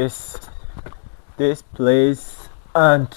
is this place, and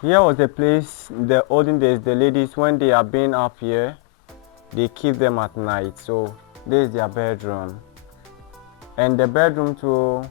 here was the place in the olden days. The ladies, when they are being up here, they keep them at night. So this is their bedroom, and the bedroom too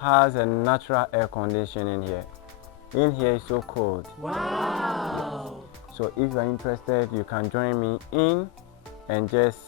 has a natural air conditioning here. In here is so cold. Wow! So if you are interested, you can join me in and just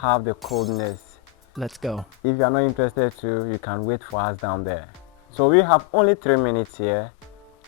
have the coldness. Let's go. If you are not interested too, you can wait for us down there. So we have only 3 minutes here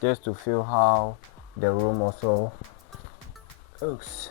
just to feel how the room also looks.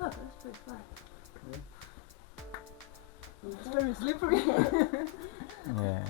Look, that's pretty fun. It's very slippery. Yeah.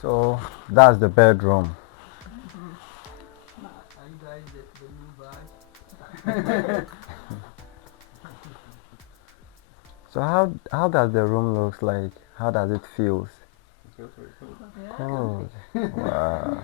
So that's the bedroom. Are you guys the new bride? So how does the room looks like? How does it feels? It feels very cool. Cold. Wow.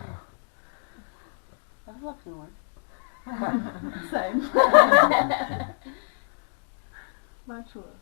I've slept in one. Same. Not sure.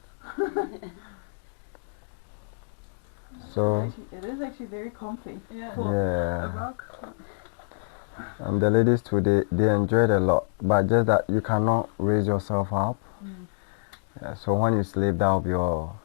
So It is actually very comfy. Yeah. yeah. And the ladies today, they enjoyed a lot, but just that you cannot raise yourself up. Yeah, so when you sleep, that'll be all.